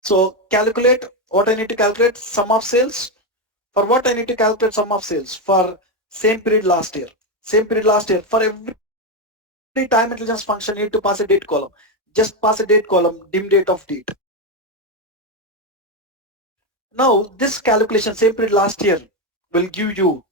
So calculate what I need to calculate, sum of sales. For what I need to calculate sum of sales? For same period last year. Same period last year. For every time intelligence function, you need to pass a date column. Just pass a date column, dim date of date. Now this calculation, same period last year, will give you,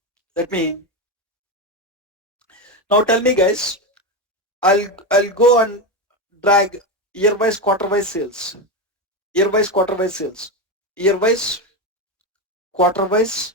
now tell me guys, I'll go and drag year-wise, quarter-wise sales. Year-wise, quarter-wise sales. Year-wise, quarter-wise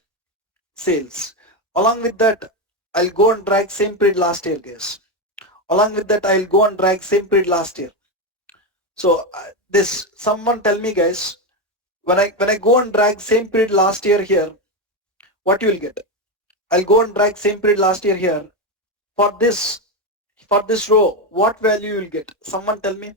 sales. Along with that, I'll go and drag same period last year, guys. Along with that, I'll go and drag same period last year. So this, someone tell me guys, when I go and drag same period last year here, what you will get? I'll go and drag same period last year here. For this row, what value you will get? Someone tell me.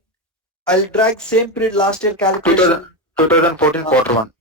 I'll drag same period last year calculation. 2014 quarter 1.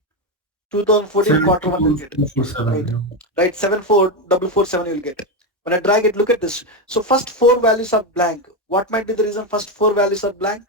2014 quarter 1 will get. Right, 74447 you will get. When I drag it, look at this. So first 4 values are blank. What might be the reason first 4 values are blank?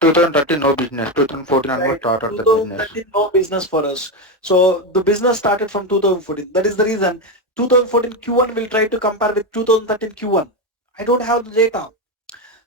2013 no business. 2014 onward started the business. 2013 no business for us. So the business started from 2014. That is the reason 2014 Q1 will try to compare with 2013 Q1. I don't have the data.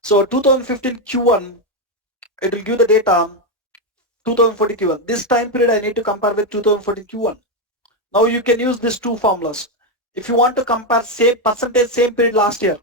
So 2015 Q1, it will give the data 2014 Q1. This time period I need to compare with 2014 Q1. Now you can use these two formulas. If you want to compare same percentage same period last year,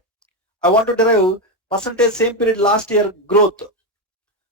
I want to derive percentage same period last year growth.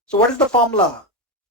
So what is the formula?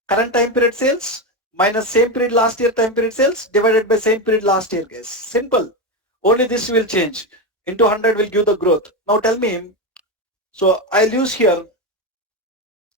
Current time period sales minus same period last year time period sales divided by same period last year, guys. Simple. Only this will change. Into 100 will give the growth. Now tell me, so I'll use here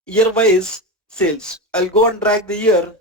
year wise sales. I'll go and drag the year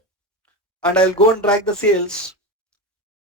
and I'll go and drag the sales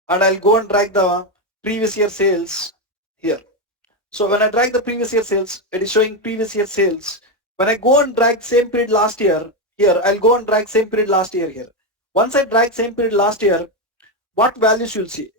and I'll go and drag the previous year sales here. So when I drag the previous year sales, it is showing previous year sales. When I go and drag same period last year here, I'll go and drag same period last year here. Once I drag same period last year, what values you'll see?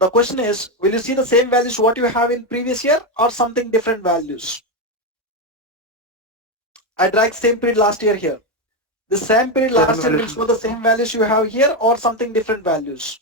The question is, will you see the same values what you have in previous year or something different values? I drag same period last year here. The same period last year will show the same values you have here or something different values?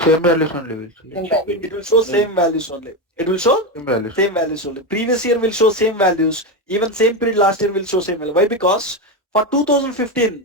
Same values only will see. It will show same values only. It will show same values only. Previous year will show same values. Even same period last year will show same value. Why? Because for 2015,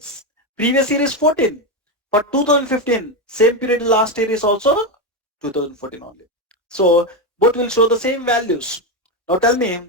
previous year is 14. For 2015, same period last year is also 2014 only. So both will show the same values. Now tell me,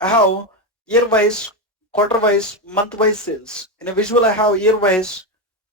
I have year-wise, quarter-wise, month-wise sales. In a visual, I have year-wise,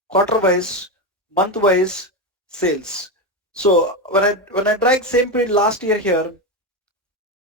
quarter-wise, month-wise sales. So when I drag same period last year here,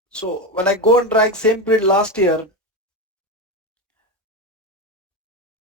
so when I go and drag same period last year,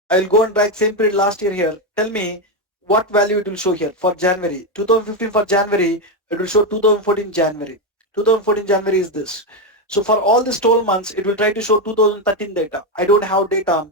I'll go and drag same period last year here. Tell me what value it will show here for January. 2015 for January, it will show 2014 January. 2014 January is this. So for all these 12 months, it will try to show 2013 data. I don't have data.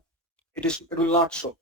It will not show.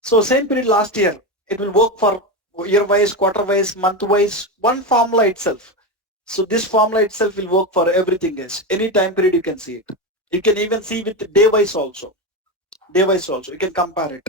So same period last year, it will work for year-wise, quarter-wise, month-wise, one formula itself. So this formula itself will work for everything, guys. Any time period you can see it. You can even see with day-wise also. Day-wise also, you can compare it.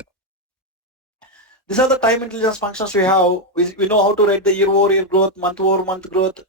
These are the time intelligence functions we have. We know how to write the year-over-year growth, month-over-month growth,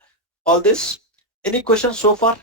all this. Any questions so far?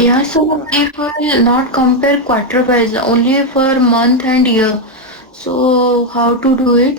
Yeah, so if we'll not compare quarter wise, only for month and year, so how to do it?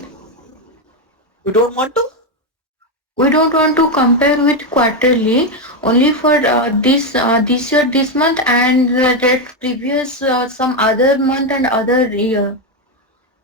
You don't want to? We don't want to compare with quarterly, only for this year, this month, and that previous some other month and other year.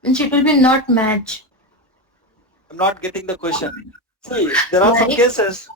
Means it will be not match. I'm not getting the question. See, there are some Like, cases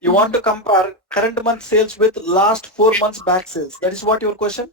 you want to compare current month sales with last 4 months back sales. That is what your question?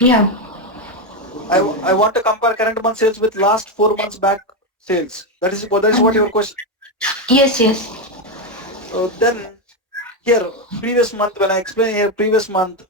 yeah. I want to compare current month sales with last 4 months back sales. That is what your question. Yes, yes. So then here previous month, when I explain here previous month,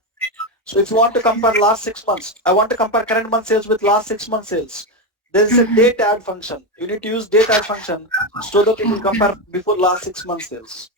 so if you want to compare last 6 months, I want to compare current month sales with last 6 months sales. There is a date add function. You need to use date add function so that it will compare before last 6 months sales.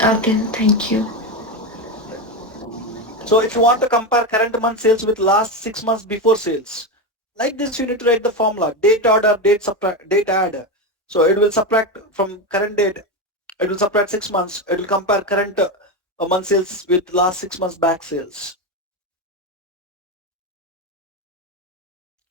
Okay, thank you. So if you want to compare current month sales with last 6 months before sales, like this you need to write the formula date add or date add. So it will subtract from current date, it will subtract 6 months, it will compare current month sales with last 6 months back sales.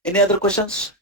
Any other questions?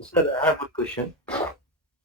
Sir, I have a question.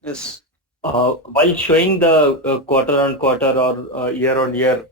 Yes. While showing the quarter-on-quarter or year-on-year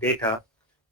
data,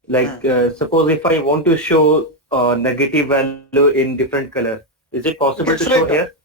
like suppose if I want to show negative value in different color, is it possible to show here?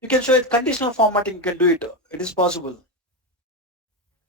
You can show it conditional formatting. You can do it. It is possible.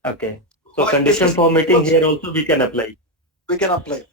Okay. So conditional formatting here also we can apply. We can apply.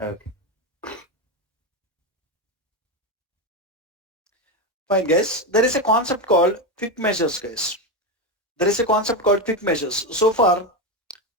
Okay. Fine, guys. There is a concept called quick measures, guys. There is a concept called quick measures. So far,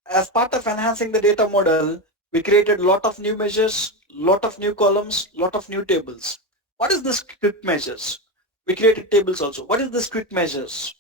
as part of enhancing the data model, we created a lot of new measures, lot of new columns, lot of new tables. What is this quick measures? We created tables also. What is this quick measures?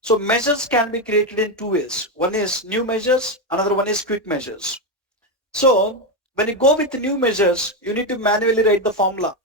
So measures can be created in two ways. One is new measures, another one is quick measures. So when you go with new measures, you need to manually write the formula.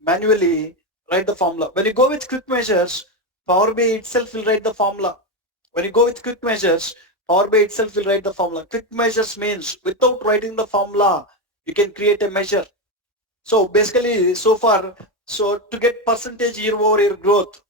Manually write the formula. When you go with quick measures, Power BI itself will write the formula. When you go with quick measures, Power BI itself will write the formula. Quick measures means without writing the formula, you can create a measure. So basically, so far, so to get percentage year-over-year growth,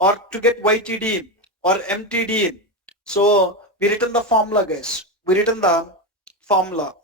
or to get YTD or MTD, so We written the formula, guys. We written the formula.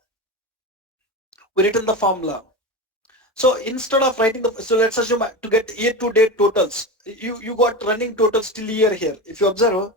So instead of writing the, so let's assume to get year-to-date totals, you got running totals till year here. If you observe,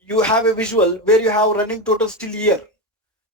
you have a visual where you have running totals till year.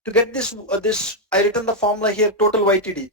To get this, I written the formula here, total YTD.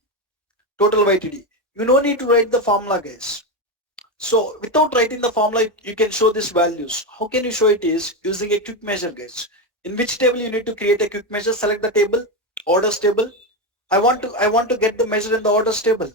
You no need to write the formula, guys. So without writing the formula, you can show these values. How can you show it is using a quick measure, guys. In which table you need to create a quick measure, select the table, orders table. I want to get the measure in the orders table.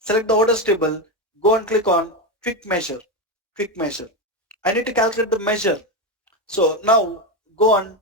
Select the orders table, go and click on quick measure. I need to calculate the measure. So now go on,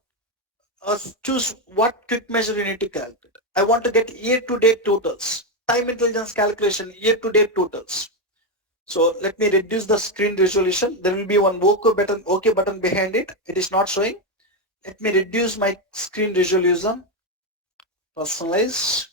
choose what quick measure you need to calculate. I want to get year-to-date totals. Time intelligence calculation, year-to-date totals. So let me reduce the screen resolution. There will be one OK button behind it. It is not showing. Let me reduce my screen resolution. Personalize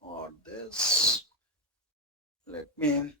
or this. Let me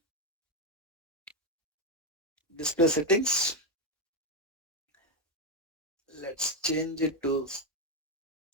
display settings. Let's change it to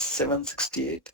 768.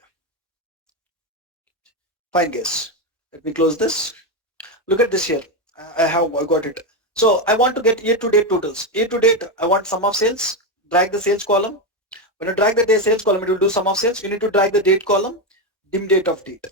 Fine, guys. Let me close this. Look at this here. I got it. So I want to get year-to-date totals. Year-to-date, I want sum of sales. Drag the sales column. When you drag the sales column, it will do sum of sales. You need to drag the date column, dim date of date.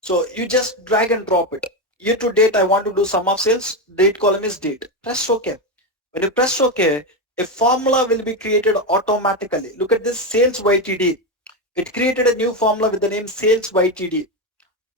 So you just drag and drop it. Year-to-date, I want to do sum of sales. Date column is date. Press OK. When you press OK, a formula will be created automatically. Look at this sales YTD. It created a new formula with the name sales YTD.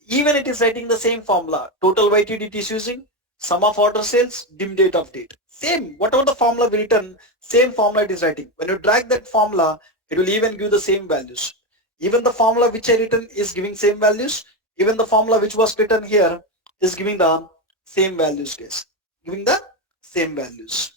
Even it is writing the same formula. Total YTD it is using, sum of order sales, dim date of date. Same, whatever the formula we written, same formula it is writing. When you drag that formula, it will even give the same values. Even the formula which I written is giving same values. Even the formula which was written here is giving the same values, guys. Giving the same values.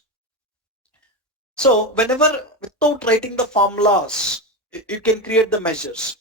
So whenever, without writing the formulas, you can create the measures.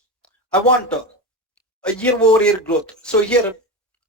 I want a year-over-year growth. So here,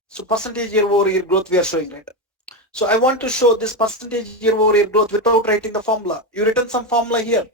so percentage year-over-year growth we are showing, right? So I want to show this percentage year-over-year growth without writing the formula. You written some formula here.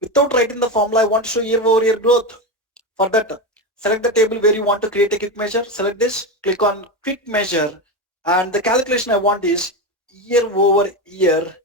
Without writing the formula, I want to show year-over-year growth. For that, select the table where you want to create a quick measure. Select this, click on quick measure, and the calculation I want is year-over-year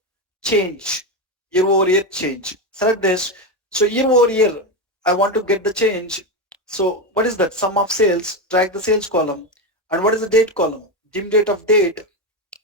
change. Year-over-year change. Select this. So year-over-year, I want to get the change. So what is that? Sum of sales. Drag the sales column. And what is the date column? Dim date of date.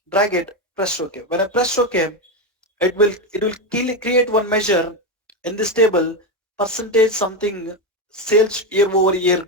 Drag it. Press OK. When I press OK, it will create one measure in this table. Percentage something sales year-over-year.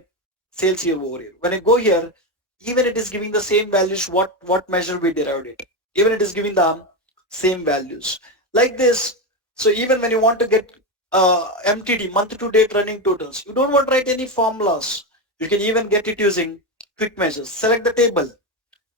Sales year-over-year. When I go here, even it is giving the same values. What measure we derived it. Even it is giving the same values. Like this. So even when you want to get MTD, month to date running totals, you don't want to write any formulas. You can even get it using quick measures. Select the table.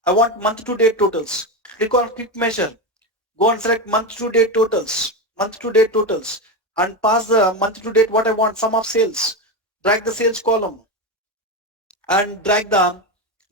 I want month to date totals. Click on quick measure. Go and select month to date totals. And pass the month to date what I want, sum of sales. Drag the sales column and drag the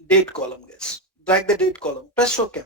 date column, guys. Drag the date column. Press OK.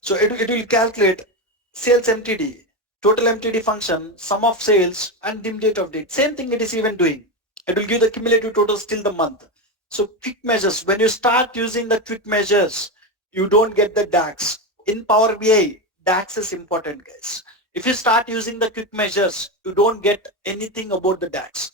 So it will calculate sales MTD, total MTD function, sum of sales, and dim date of date. Same thing it is even doing. It will give the cumulative totals till the month. So quick measures, when you start using the quick measures, you don't get the DAX. In Power BI, DAX is important, guys. If you start using the quick measures, you don't get anything about the DAX.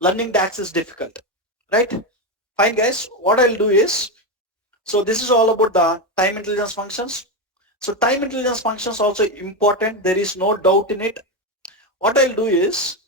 Learning DAX is difficult, right? Fine, guys. What I'll do is, so this is all about the time intelligence functions. So time intelligence functions also important. There is no doubt in it. What I'll do is,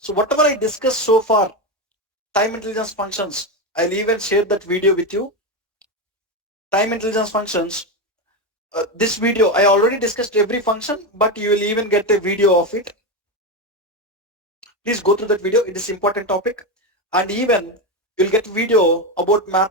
so whatever I discussed so far, time intelligence functions, I'll even share that video with you. Time intelligence functions, this video, I already discussed every function, but you will even get a video of it. Please go through that video. It is important topic. And even you'll get video about math.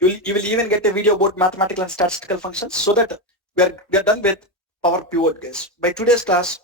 You will even get a video about mathematical and statistical functions, so that we are done with Power Pivot, guys. By today's class,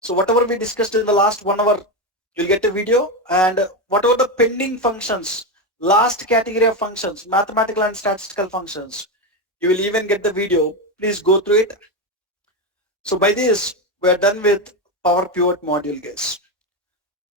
so whatever we discussed in the last 1 hour, you'll get a video, and whatever the pending functions, last category of functions, mathematical and statistical functions, you will even get the video. Please go through it. So by this, we are done with Power Pivot module, guys.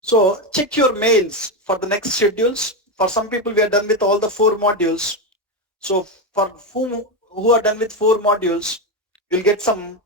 So check your mails for the next schedules. For some people, we are done with all the 4 modules. So for who are done with 4 modules, you'll get some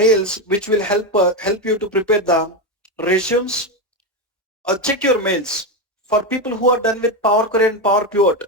mails which will help you to prepare the resumes. Check your mails. For people who are done with Power Query and Power Pivot,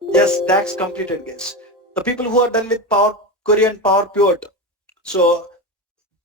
yes, DAX completed, guys. The people who are done with Power Query and Power Pivot, so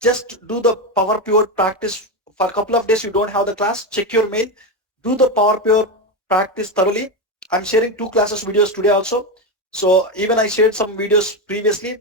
just do the Power Pivot practice for a couple of days. You don't have the class, check your mail, do the Power Pivot practice thoroughly. I'm sharing 2 classes videos today also. So even I shared some videos previously.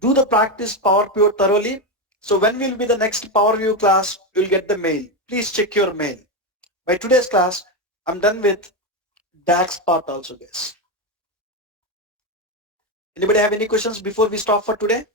Do the practice Power Pivot thoroughly. So when will be the next Power View class, you'll get the mail. Please check your mail. By today's class, I'm done with DAX part also, guys. Anybody have any questions before we stop for today?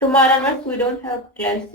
Tomorrow onwards we don't have class.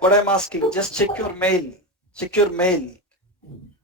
What I'm asking, just check your mail. Check your mail.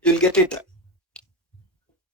You'll get it.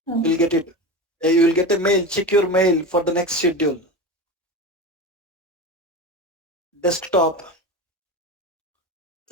You'll get it. You will get a mail. Check your mail for the next schedule. Desktop.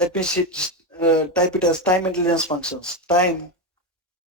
Let me see, type it as time intelligence functions. Time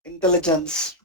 intelligence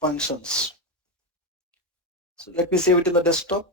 functions. So let me save it in the desktop.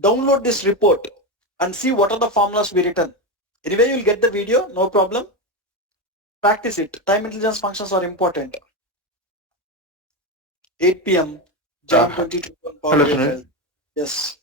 Download this report and see what are the formulas we written. Anyway, you'll get the video, no problem. Practice it. Time intelligence functions are important. 8 p.m. Jan 22 on Power Hello, BI Sunil. file. Yes.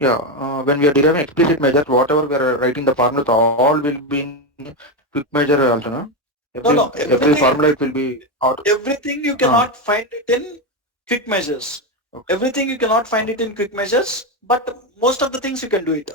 Yeah, when we are deriving explicit measures, whatever we are writing the formula, all will be in quick measure also, no? No, Every formula it will be out. everything you cannot find it in quick measures. Okay. Everything you cannot find it in quick measures, but most of the things you can do it.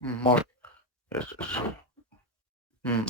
Most, yes, yes.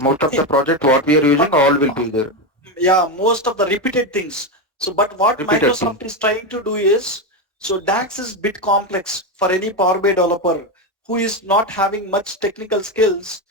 Most of the project what we are using, all will be there. Yeah, most of the repeated things. So, but what Repeated Microsoft is trying to do is, so DAX is bit complex for any Power BI developer who is not having much technical skills.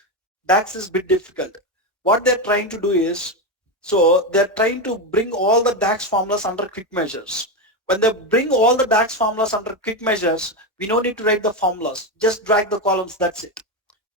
DAX is bit difficult. What they're trying to do is, so they're trying to bring all the DAX formulas under quick measures. When they bring all the DAX formulas under quick measures, we don't need to write the formulas, just drag the columns, that's it.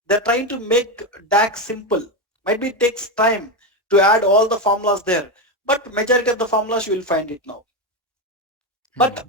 They're trying to make DAX simple. Might be it takes time to add all the formulas there, but majority of the formulas you will find it now. But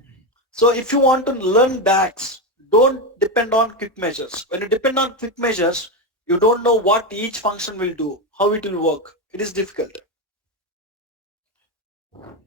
so if you want to learn DAX, don't depend on quick measures. When you depend on quick measures, you don't know what each function will do, how it will work. It is difficult.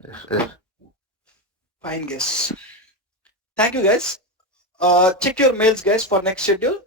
Yes, yes. Fine, guys. Thank you, guys. Check your mails, guys, for next schedule.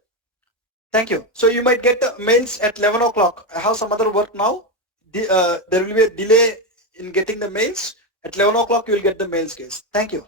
Thank you. So you might get mails at 11 o'clock. I have some other work now. There will be a delay in getting the mails. At 11 o'clock, you will get the mails, guys. Thank you.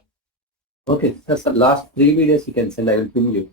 Okay, that's the last 3 videos you can send. I will ping you.